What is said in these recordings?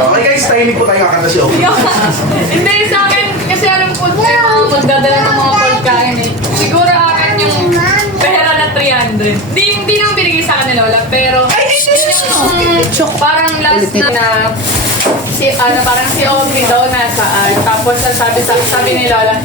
Okay guys, tahimik po tayo kakanta si Oki. Hindi, sa akin, kasi alam ko, magdadala ng mga pagkain eh. Siguro akin yung pera na 300. Hindi naman binigay sa akin ni Lola, pero parang last na parang si Oki daw nasa tapos sabi ni Lola,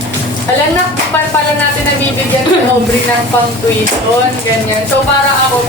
alam na, pala natin nabibigyan si Aubrey ng pang tuition, ganyan. So para ako,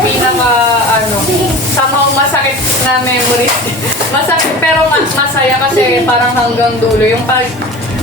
somehow masakit na memory. Masakit pero masaya kasi parang hanggang dulo.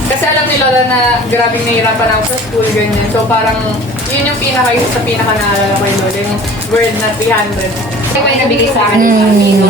Kasi alam ni Lola na grabing nahihirapan ako sa school, ganyan. So parang yun yung pinaka-naalala ko yung Lola, yung word na 300. May nabigay sa akin ng amigo.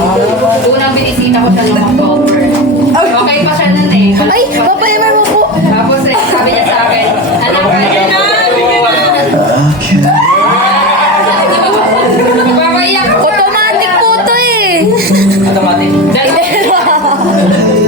Unang binisita ko siya noong October. Okay pa siya nun eh. Ay, papayamay mo po. Tapos sabi niya sa akin, alam ka niya na! Papaiyak ako. Automatic po to eh. Automatic?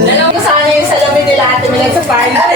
Alam ko sana yung salamin nila ate mo sa final.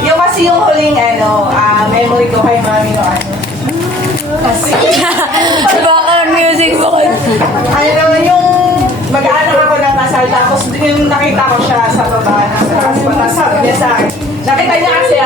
Yung kasi yung huling memory ko kay mami no kasi Background music po ko. naman yung mag-anak ako ng kasal tapos yung nakita ko siya sa baba ng hospital, sabi niya sa akin, nakita niya kasi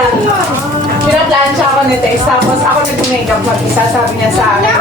pinaplansya ako ni Tex tapos ako nag-makeup mag-isa, sabi niya sa akin,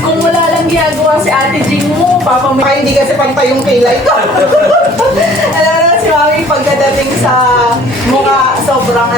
kung wala lang ginagawa si Ate Jing mo, papamay hindi kasi pantay yung kilay ko. Alam mo si Mami pagkadating sa mukha, sobrang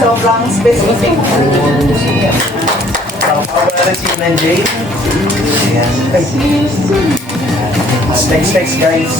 sobrang specific. Ako na rin si Menjay. Ayan. Text guys.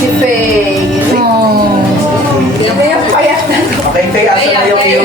Si Faye. Yung payat na to. Okay, Faye, asa na yung iyong...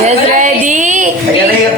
Yes, ready? Ayan na yung...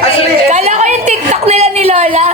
Asa na yung... Kala ko yung TikTok nila ni Lola.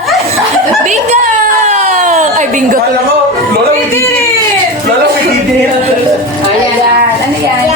Bingo! Ay, bingo. Kala ko, Lola may didin! Lola may didin! Ayan. Ano yan?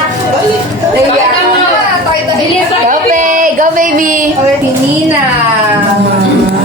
Go, Faye! Go, baby! Tinina.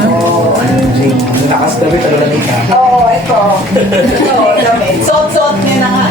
Oh, Jing. Lakas na rin, talaga nita. Oo, ito. Ito, damit. Suot-suot niya na nga.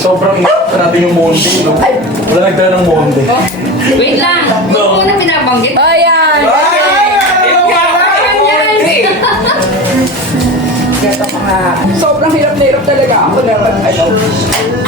Sobrang hirap na natin yung Monday, no? Wala nagdala ng Monday. Wait lang. Hindi ko na pinabanggit. Ayan! Sobrang hirap na hirap talaga ako na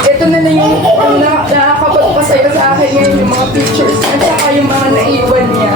ito na yung nakakapagpasaya sa akin ngayon yung mga pictures at saka yung mga naiwan niya.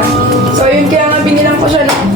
So yun, kaya nga binilang ko siya ng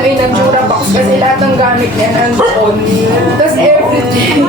ng Jura box kasi lahat ng gamit niya nandoon. Tapos everything.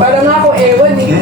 Parang nga ako ewan eh.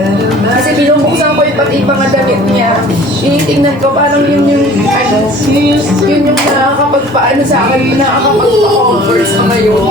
Kasi binubuksan ko yung pati mga damit niya. Tinitingnan ko parang yun yung yun yung nakakapagpaano sa akin, nakakapagpa-comfort sa ngayon.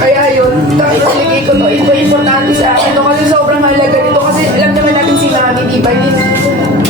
Kaya yun, tapos niligay ko to, ito importante sa akin to kasi sobrang halaga nito kasi alam naman natin si Mami, di ba?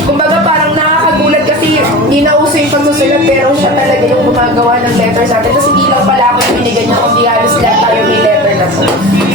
Kumbaga parang nakakagulat kasi hindi na uso yung pagsusulat pero siya talaga yung gumagawa ng letter sa atin. Tapos hindi lang pala ako yung binigyan niya kundi halos lahat tayo may letter na po.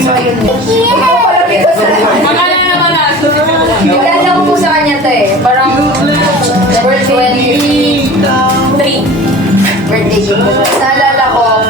So yun yun. Ikaw pala dito sa Makala naman na. Nagkala ko po sa kanya to eh. Parang birthday 3. Birthday ko. Naalala ko,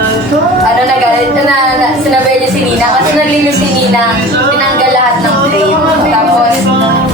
nagalit na sinabi niya si Nina. Kasi naglinis si Nina, tinanggal lahat ng frame. Tapos,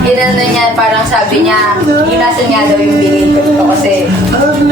inano niya, parang sabi niya, inasan niya daw yung bigay ko dito. Kasi,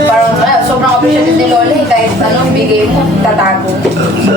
parang sobrang appreciative ni Lola eh. Kahit anong bigay mo, tatago.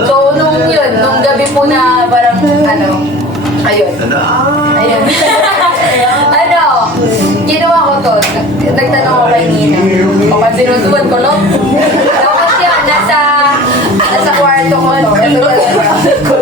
So, nung gabi po na parang, ayun. Ginawa ko to. Nagtanong ko kay Nina. O pag sinusuot ko, no? Tapos yun, nasa kwarto ko, no?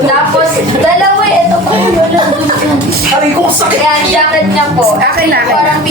Tapos, dalawa, ito pa. Aray ko, sakit! Kaya ang jacket niya po, parang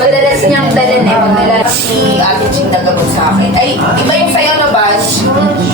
madalas niyang dalhin eh. Pag nilalak si Ate Ching nagagot sa akin. Ay, iba yung sayo na badge.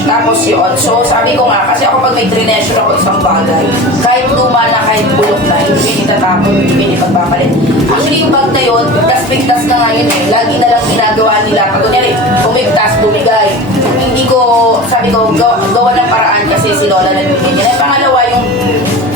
Tapos yun. So, sabi ko nga, kasi ako pag may treasure ako isang bagay, kahit luma na, kahit bulok na, hindi tatapon, hindi pagpapalit. Actually, yung bag na yun, bigtas na nga yun eh. Lagi na lang ginagawa nila. Kunyari, bumigtas, bumigay. Hindi ko, sabi ko, gawa ng paraan kasi si Lola nagbigay niya. At pangalawa, yung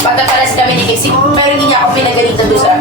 patatalas kami ni Casey, pero hindi niya ako pinagalito doon sa,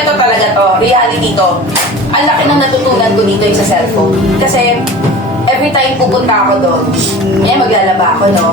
ito talaga to, reality to. Ang laki ng natutunan ko dito yung sa cellphone. Kasi, every time pupunta ako doon, maglalaba ako, no?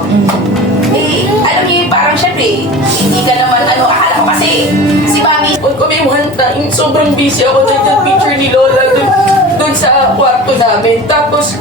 Eh, alam niyo, parang syempre, hindi ka naman, akala ko kasi, si Mami, kung may one time, sobrang busy ako dun sa picture ni Lola, dun sa kwarto namin. Tapos,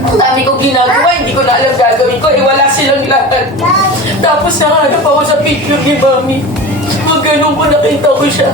ang dami kong ginagawa, hindi ko na alam gagawin ko. Wala silang lahat. Tapos nakahanap ako sa picture ni Mami. Pag ganun ko nakita ko siya,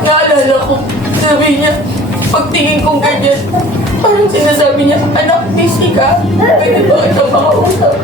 naalala ko, sabi niya, pagtingin kong ganyan, parang sinasabi niya, anak, busy ka? Pwede ba kita makausap?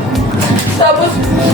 Tapos,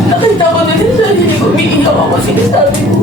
nakita ko na din sa sarili ko, umiiyak ako, sinasabi ko,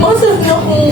masal na kung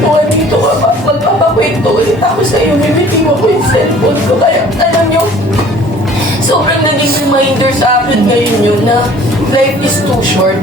kung dito ka pa, magpapakwento ulit ako sa'yo, mimiting mo ko yung cellphone ko. Kaya, alam niyo, sobrang naging reminder sa akin ngayon yun na life is too short.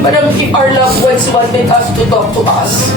Parang if our loved ones wanted us to talk to us,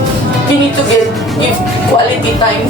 we need to give quality time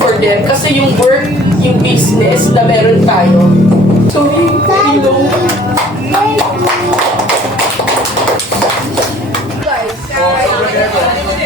for them. Kasi yung work, yung business na meron tayo. So,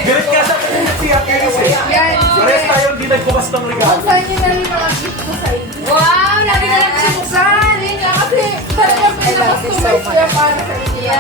Galit ka sa si Ate Riz eh. Yan, Pares tayo hindi nagbukas ng regalo. buksan niyo na rin mga gift ko sa inyo. Wow! Lagi na lang siya buksan! Kasi talagang pinaka-customize ko yan para sa inyo.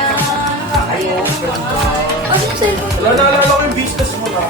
Ano yung cellphone? Naalala ko yung business mo na.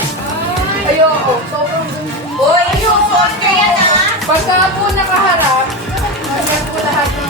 Ayoko, sobrang ganda. Uy, yung phone ka yan Pagka po nakaharap, nandiyan po lahat ng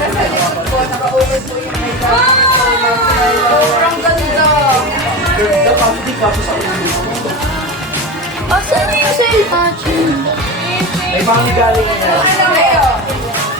nasa likod ko, naka-open po yung may sobrang ganda. Ganda ka, hindi ka sa ulo. Asan na yung cellphone? May mga galing niya. Ano kayo?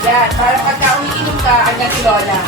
Yan, para pagka umiinom ka, agad si Lola.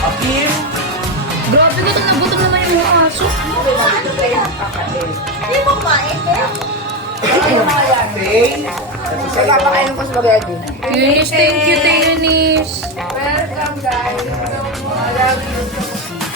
Akim, Grabe, gutom na gutom naman yung mga aso. Hindi mo kumain, Ano mga yan? Faye, Kasi papakainin ko sa bagay. Eunice, thank you, Eunice. Welcome guys. I love you.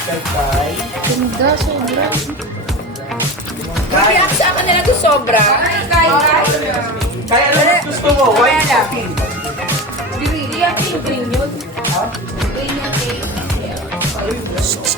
Kay. Ganda, sobra. Kaya sa akin nila to sobra. Kaya. Kaya ano mas gusto mo? White Kaya or pink? Hindi yan green yun.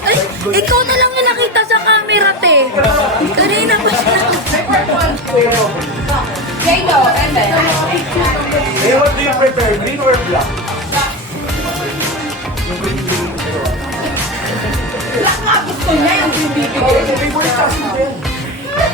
Ay, ikaw na lang yung nakita sa camera, te. Kanina pa siya. Kayo, and then. Eh, what do you prefer? Green or black? Yung green. Black nga gusto niya yung bibigay. Favorite kasi din.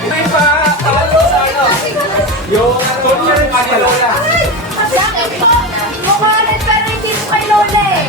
May pa, tawag ko sa ano? Yung culture ng Lola. Bakit po? Mukha rin pero hindi ko kay Lola eh.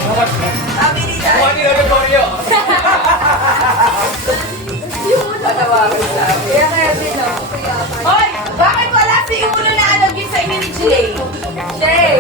Sabi nila. Kung ano yung Gregorio. Kaya kaya din ako. Hoy, bakit wala si Uno na ano gift sa inyo ni Jay? Shay.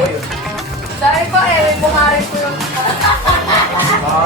Dahil po eh, may bumarin ko yung...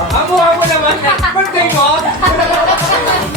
Ang mukha mo naman. Birthday mo?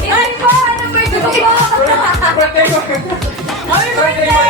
Ay po, ano birthday mo? Birthday mo. Happy Birthday mo.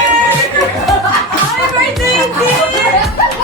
Happy birthday, Hindi!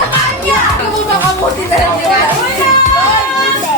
Kanya! Ano ba kamuti na lang nila?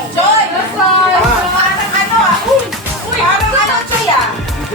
Joy! Parang ano Uy! Parang ano, Joy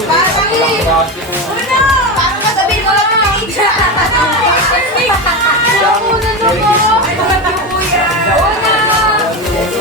Parang Uno! Parang masabihin mo lang yung pizza!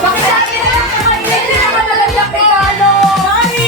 Bakit natin hindi naman nalagyak regalo? Mami!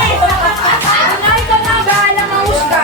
Ay, ito na, bahala mahusga.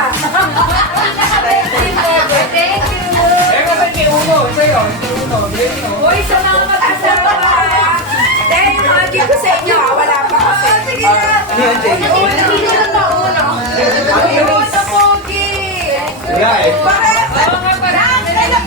Thank you. Eh, kasi kay Uno. Sa'yo. Kay Uno. Uy, salamat sa salamat. Dahil mga gift ko sa inyo, wala pa kasi. Sige na. Hindi na ba uno? Uno, Pogi. Yeah, eh. Bakit?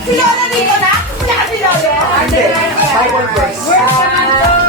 Si Lola dito na? Tsaka si Lola. Hindi. My one first.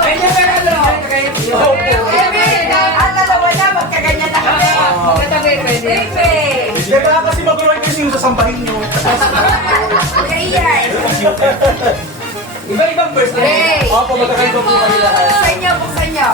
Kanya ka na lang. Ang dalawa na, magkaganyan na kami. Pepe. Hindi ba kasi mag-roll kasi yung sasampahin nyo. Kaiyan. Iba-ibang first Hey. Opo, magkakaroon po kami lahat. Buksan niyo, buksan niyo.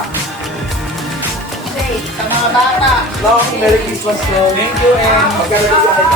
Sa mga bata. No, Merry Christmas po. Thank you, and magkakaroon ka din.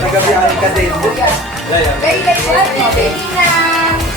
Nagabiyahin ka din. Laya. Kailan po, Selena.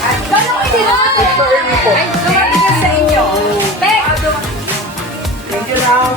At gano'n ko din Ay, dumating sa inyo. Pek! Thank you now.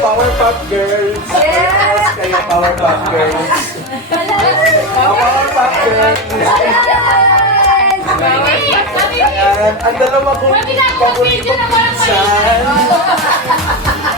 Powerpuff Girls. Yes. Kayo, Powerpuff Girls. Powerpuff Girls. Ayan, ang dalawa kong paborito pinsan.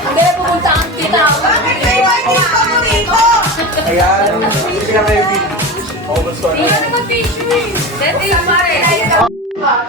Hindi, pupunta ang kita. Bakit may white yung paborito? Ayan, sige na kayo, Bill. Oh, gusto na.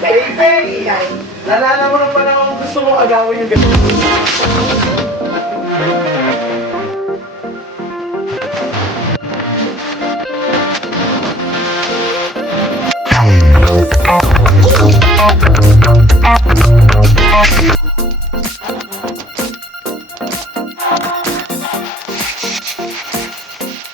Baby! Nalala mo na pala kung gusto mo agawin yung ganito.